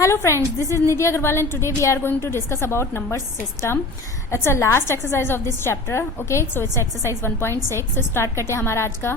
Hello friends, this is Nidhi Agarwal and today we are going to discuss about number system. It's a last exercise of this chapter. Okay, so it's exercise 1.6. So start करते हैं हमारा आज का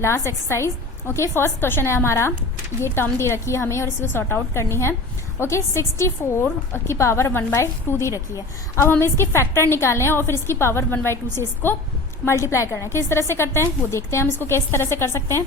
last exercise. Okay, first question है हमारा, ये term दी रखी है हमें और इसको सॉर्ट आउट करनी है. ओके, 64 की पावर 1/2 दी रखी है. अब हमें इसकी फैक्टर निकालने हैं और फिर इसकी पावर 1/2 से इसको मल्टीप्लाई करना है. किस तरह से करते हैं वो देखते हैं हम इसको किस तरह से कर सकते हैं.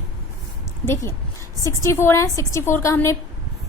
देखिए 64 है, 64 का हमने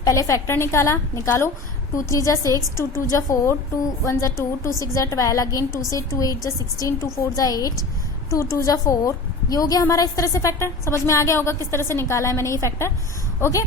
पहले फैक्टर निकालो. 2 3 जा 6, 2 2 जा 4, 2 1 जा 2, 2 6 जा 12, अगेन 2 से 2 8 जा 16, 2 4 जा 8, 2 2 जा 4. ये हो गया हमारा इस तरह से फैक्टर. समझ में आ गया होगा किस तरह से निकाला है मैंने ये फैक्टर. ओके,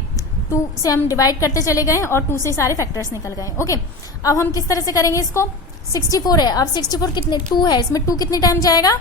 2 से हम डिवाइड करते चले गए और 2 से सारे फैक्टर्स निकल गए. ओके, अब हम किस तरह से करेंगे इसको. 64 है, अब 64 कितने 2 है, इसमें 2 कितने टाइम जाएगा.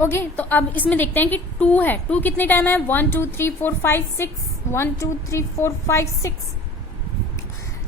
ओके, तो अब इसमें देखते हैं कि 2 है, 2 कितने टाइम है. 1 2 3 4 5 6, 1 2 3 4 5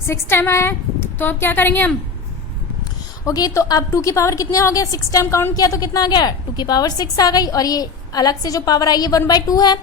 6 टाइम आया है. तो अब क्या करेंगे हम. ओके, तो अब 2 की पावर कितने हो गया. 6 टाइम काउंट किया तो कितना आ गया. 2 की पावर 6 आ गई और ये अलग से जो पावर आई है 1/2 है.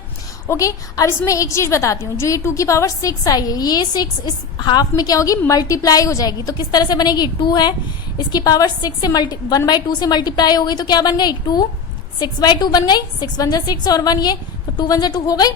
ओके, अब इसमें एक चीज बताती हूँ, जो ये 2 की पावर 6 आई है, ये 6 इस हाफ में क्या होगी, मल्टीप्लाई हो जाएगी. तो किस तरह से बनेगी. 2 है, इसकी पावर 6 से 1/2 से मल्टीप्लाई हो गई तो क्या बन गई. 2 6/2 बन गई. 6 1 जा 6 और 1 ये, तो 2 1 जा 2 हो गई.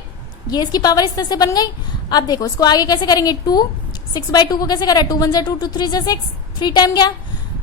ये इसकी पावर इस तरह से बन गई. अब देखो इसको आगे कैसे करेंगे. 2 6/2 को कैसे करा. 2 1 जा 2, 2 3 जा 6, 3 टाइम गया.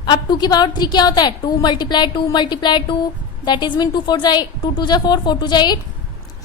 अब 2 की पावर 3 क्या होता है. 2 × 2 दैट इज मीन 2 4 जा 2 2 जा 4, 4 2 जा 8.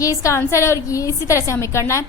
ये इसका आंसर है और ये इसी तरह से हमें करना है.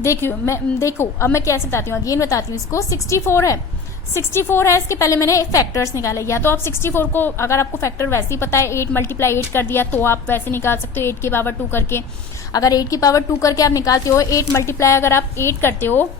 देखो अब मैं कैसे बताती हूँ, अगेन बताती हूँ. इसको 64 है, 64 है, इसके पहले मैंने फैक्टर्स निकाले. या तो आप 64 को, अगर आपको फैक्टर वैसे ही पता है, 8 × 8 कर दिया तो आप वैसे निकाल सकते हो 8 की पावर 2 करके. अगर 8 की पावर 2 करके आप निकालते हो, 8 मल्टीप्लाई अगर आप 8 करते हो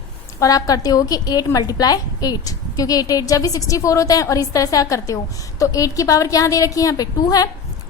और आप करते हो कि 8 × 8, क्योंकि 8 8 जब भी 64 होता है और इस तरह से आप करते हो तो 8 की पावर क्या दे रखी है, यहाँ पे 2 है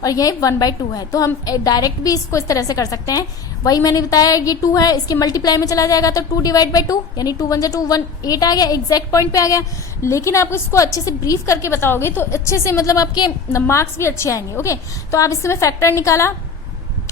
और ये 1/2 है. तो हम डायरेक्ट भी इसको इस तरह से कर सकते हैं. वही मैंने बताया, ये 2 है, इसके मल्टीप्लाई में चला जाएगा तो 2/2 यानी 2 1 जा 2, 1 8 आ गया, एग्जैक्ट पॉइंट पे आ गया. लेकिन आप इसको अच्छे से ब्रीफ करके बताओगे तो अच्छे से, मतलब आपके मार्क्स भी अच्छे आएंगे. ओके, तो आप इसमें फैक्टर निकाला.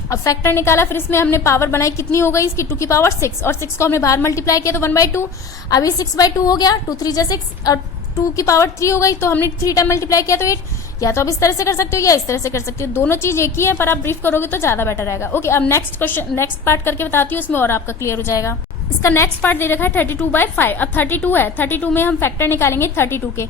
अब फैक्टर निकाला, फिर इसमें हमने पावर बनाई, कितनी हो गई इसकी. 2 की पावर 6 और 6 को हमने बाहर मल्टीप्लाई किया तो 1/2. अभी 6/2 हो गया. 2 3 जा 6 और 2 की पावर 3 हो गई तो हमने 3 टाइम मल्टीप्लाई किया तो 8. या तो आप इस तरह से कर सकते हो या इस तरह से कर सकते हो, दोनों चीज एक ही है, पर आप ब्रीफ करोगे तो ज्यादा बेटर रहेगा. ओके, अब नेक्स्ट पार्ट करके बताती हूँ, उसमें और आपका क्लियर हो जाएगा. इसका नेक्स्ट पार्ट दे रखा है 32/5. अब 32 है, 32 में हम फैक्टर निकालेंगे 32 के.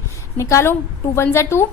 निकालो. 2 1 जा 2,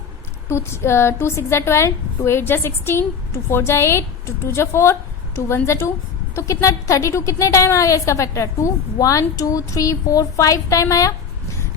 2 6 जा 12, 2 8 जा 16, 2 4 जा 8, 2 2 जा 4, 2 1 जा 2. तो कितना 32 कितने टाइम आ गया इसका फैक्टर. 2 1 2 3 4 5 टाइम आया.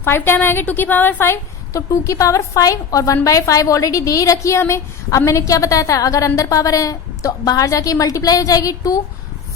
5 टाइम आएगा 2 की पावर 5. तो 2 की पावर 5 और 1/5 ऑलरेडी दे ही रखी है हमें. अब मैंने क्या बताया था, अगर अंदर पावर है तो बाहर जाके मल्टीप्लाई हो जाएगी. 2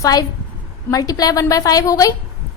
5 मल्टीप्लाई 1/5 हो गई.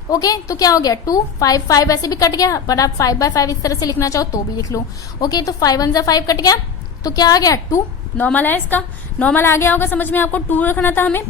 ओके, तो क्या हो गया 2 5 5 वैसे भी कट गया, पर आप 5/5 इस तरह से लिखना चाहो तो भी लिख लो. ओके, तो 5 1 जा 5 कट गया तो क्या आ गया 2. नॉर्मल है, इसका नॉर्मल आ गया होगा समझ में आपको. 2 रखना था हमें,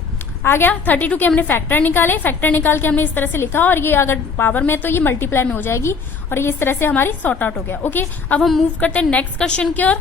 आ गया. 32 के हमने फैक्टर निकाले, फैक्टर निकाल के हमने इस तरह से लिखा और ये अगर पावर में है तो ये मल्टीप्लाई में हो जाएगी और ये इस तरह से हमारी सॉर्ट आउट हो गया. ओके, अब हम मूव करते हैं नेक्स्ट क्वेश्चन की ओर.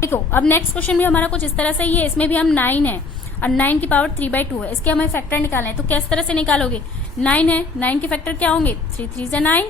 देखो अब नेक्स्ट क्वेश्चन भी हमारा कुछ इस तरह से ही है. इसमें भी हम 9 है और 9 की पावर 3/2 है. इसके हमें फैक्टर निकालना है तो किस तरह से निकालोगे. 9 है, 9 के फैक्टर क्या होंगे. 3 3 जा 9,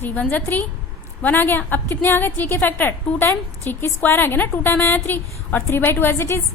3 1 जा 3, 1 आ गया. अब कितने आ गए 3 के फैक्टर. 2 टाइम, 3 की स्क्वायर आ गया ना, 2 टाइम आया 3 और 3/2 एज इट इज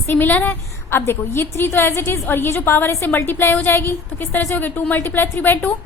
सिमिलर है. अब देखो ये 3 तो एज इट इज और ये जो पावर इससे मल्टीप्लाई हो जाएगी तो किस तरह से होगी. 2 × 3/2.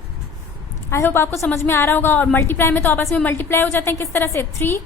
आई होप आपको समझ में आ रहा होगा. और मल्टीप्लाई में तो आपस में मल्टीप्लाई हो जाते हैं. किस तरह से 3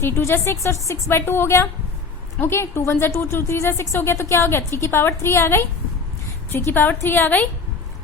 3 2 जा 6 और 6/2 हो गया. ओके, 2 1 जा 2, 2 3 जा 6 हो गया तो क्या हो गया 3 की पावर 3 आ गई. 3 की पावर 3 आ गई.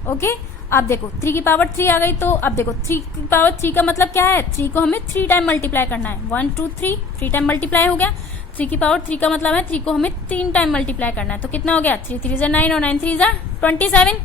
ओके, अब देखो 3 की पावर 3 आ गई तो अब देखो 3 की पावर 3 का मतलब क्या है. 3 को हमें 3 टाइम मल्टीप्लाई करना है. 1 2 3 टाइम मल्टीप्लाई हो गया. 3 की पावर 3 का मतलब है 3 को हमें 3 टाइम मल्टीप्लाई करना है. तो कितना हो गया 3 3 जा 9 और 9 3 जा 27.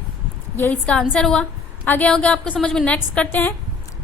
ये इसका आंसर हुआ. आगे हो गया आपको समझ में. नेक्स्ट करते हैं.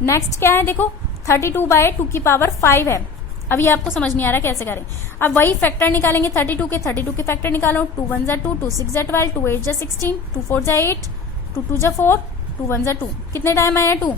नेक्स्ट क्या है देखो 32/2 की पावर 5 है. अब ये आपको समझ नहीं आ रहा कैसे करें. अब वही फैक्टर निकालेंगे 32 के फैक्टर निकालो. 2 1 जा 2, 2 6 जा 12, 2 8 जा 16, 2 4 जा 8, 2 2 जा 4, 2 1 जा 2. कितने टाइम आया 2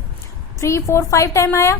3 4 5 टाइम आया.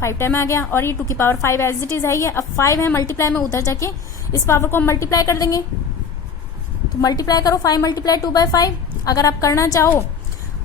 5 टाइम आ गया और ये 2 की पावर 5 एज इट इज है. अब 5 है, मल्टीप्लाई में उधर जाके इस पावर को हम मल्टीप्लाई कर देंगे. तो मल्टीप्लाई करो 5 × 2/5. अगर आप करना चाहो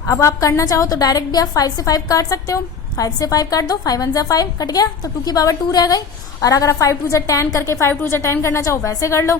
अब आप करना चाहो तो डायरेक्ट भी आप 5 से 5 काट सकते हो, 5 से 5 काट दो, 5 1 जा 5 कट गया तो 2 की पावर 2 रह गई। और अगर आप 5 2 जा 10 करके 5 2 जा 10 करना चाहो वैसे कर लो।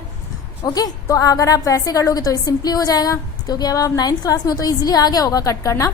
ओके, तो अगर आप वैसे कर लोगे तो ये सिंपली हो जाएगा, क्योंकि अब आप 9th क्लास में हो तो इजीली आ गया होगा कट करना।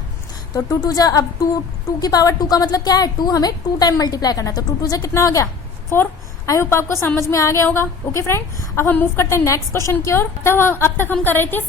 तो 2 2 जा, अब 2 की पावर 2 का मतलब क्या है, 2 हमें 2 टाइम मल्टीप्लाई करना है, तो 2 2 जा कितना हो गया 4। आई होप आपको समझ में आ गया होगा। ओके फ्रेंड, अब हम मूव करते हैं नेक्स्ट क्वेश्चन की ओर। अब तक हम कर रहे थे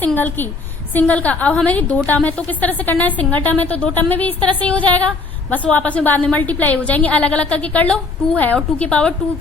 सिंगल का। अब हमें 2 टर्म है तो किस तरह से करना है, सिंगल टर्म है तो 2 टर्म में भी इस तरह से ही हो जाएगा, बस वो आपस में बाद में मल्टीप्लाई हो जाएंगे। अलग अलग करके कर लो, 2 है और 2 की पावर 2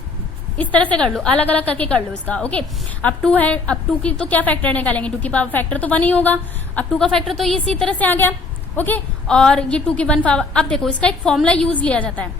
इस तरह से कर लो, अलग अलग करके कर लो इसका। ओके, अब 2 है, अब 2 की तो क्या फैक्टर निकालेंगे, 2 की पावर फैक्टर तो 1 ही होगा। अब 2 का फैक्टर तो इसी तरह से आ गया। ओके, और ये 2 की 1 पावर। अब देखो इसका एक फॉर्मूला यूज लिया जाता है,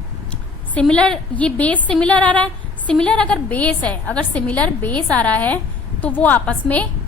सिमिलर, ये बेस सिमिलर आ रहा है, सिमिलर अगर बेस है, अगर सिमिलर बेस आ रहा है तो वो आपस में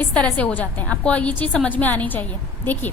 इस तरह से हो जाते हैं। आपको ये चीज समझ में आनी चाहिए। देखिए,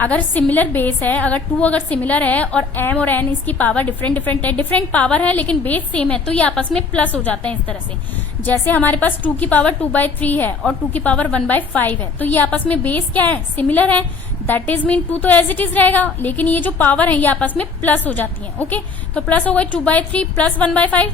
अगर सिमिलर बेस है, अगर 2 अगर सिमिलर है और m और n इसकी पावर डिफरेंट है, डिफरेंट पावर है लेकिन बेस सेम है, तो ये आपस में प्लस हो जाते हैं इस तरह से। जैसे हमारे पास 2 की पावर 2/3 है और 2 की पावर 1/5 है, तो ये आपस में बेस क्या है, सिमिलर है, दैट इज मीन 2 तो एज इट इज रहेगा, लेकिन ये जो पावर है ये आपस में प्लस हो जाती है। ओके, तो प्लस हो गई 2/3 प्लस 1/5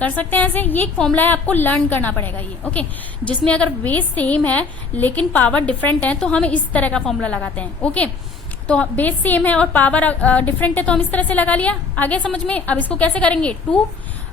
कर सकते हैं ऐसे। ये एक फॉर्मूला है, आपको लर्न करना पड़ेगा ये। ओके, जिसमें अगर बेस सेम है लेकिन पावर डिफरेंट है तो हम इस तरह का फॉर्मूला लगाते हैं। ओके, तो बेस सेम है और पावर डिफरेंट है तो हम इस तरह से लगा लिया। आगे समझ में। अब इसको कैसे करेंगे, 2,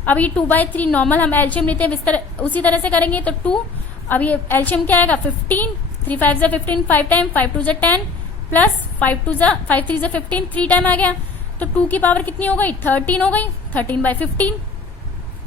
अब ये 2/3 नॉर्मल हम एलसीएम लेते हैं, इस तरह उसी तरह से करेंगे। तो 2, अब ये एलसीएम क्या आएगा 15, 3 5 जा 15 5 टाइम, 5 2 जा 10 प्लस 5 3 जा 15 3 टाइम आ गया, तो 2 की पावर कितनी हो गई 13 हो गई, 13/15।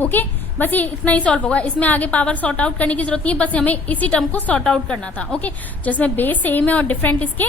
ओके, बस ये इतना ही सॉल्व होगा, इसमें आगे पावर सॉर्ट आउट करने की जरूरत नहीं है, बस हमें इसी टर्म को सॉर्ट आउट करना था। ओके, जिसमें बेस सेम है और डिफरेंट इसके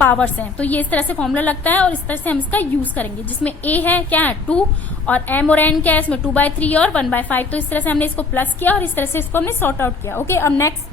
पावर्स हैं, तो ये इस तरह से फॉर्मूला लगता है और इस तरह से हम इसका यूज करेंगे। जिसमें a है क्या है 2 और m और n क्या है इसमें 2/3 और 1/5, तो इस तरह से हमने इसको प्लस किया और इस तरह से इसको हमने सॉर्ट आउट किया। ओके, अब नेक्स्ट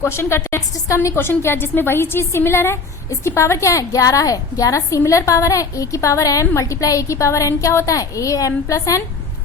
क्वेश्चन करते हैं। नेक्स्ट इसका हमने क्वेश्चन किया जिसमें वही चीज सिमिलर है, इसकी पावर क्या है 11 है, 11 सिमिलर पावर है, a की पावर m मल्टीप्लाई a की पावर n क्या होता है a m plus n,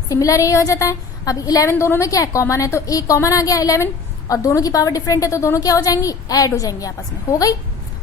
similar a हो जाता है। अब 11 दोनों में क्या है कॉमन है, तो a कॉमन आ गया 11, और दोनों की पावर डिफरेंट है तो दोनों क्या हो जाएंगी ऐड हो जाएंगी आपस में, हो गई।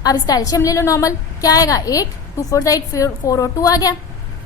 अब इसका एलसीएम ले लो नॉर्मल, क्या आएगा 8, 2 4 8 4 और 2 आ गया।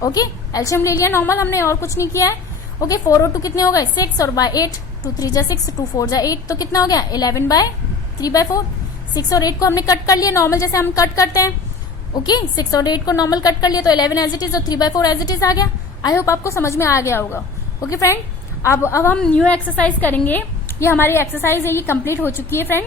ओके, एलसीएम ले लिया नॉर्मल हमने और कुछ नहीं किया है। ओके, 4 और 2 कितने हो गए 6 और बाय 8, 2 3 जा 6, 2 4 जा 8, तो कितना हो गया 11/3/4। 6 और 8 को हमने कट कर लिया नॉर्मल जैसे हम कट करते हैं। ओके, 6 और 8 को नॉर्मल कट कर लिया तो 11 एज इट इज और 3/4 एज इट इज आ गया। आई होप आपको समझ में आ गया होगा। ओके फ्रेंड, अब हम न्यू एक्सरसाइज करेंगे। ये हमारी एक्सरसाइज है, ये कंप्लीट हो चुकी है फ्रेंड,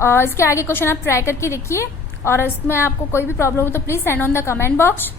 और इसके आगे क्वेश्चन आप ट्राई करके देखिए, और इसमें आपको कोई भी प्रॉब्लम हो तो please send on the comment box.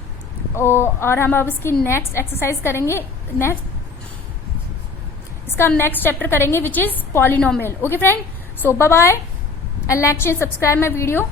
और हम अब इसकी नेक्स्ट एक्सरसाइज करेंगे, इसका हम नेक्स्ट चैप्टर करेंगे which is polynomial. Okay friend, so bye bye and like share subscribe my video.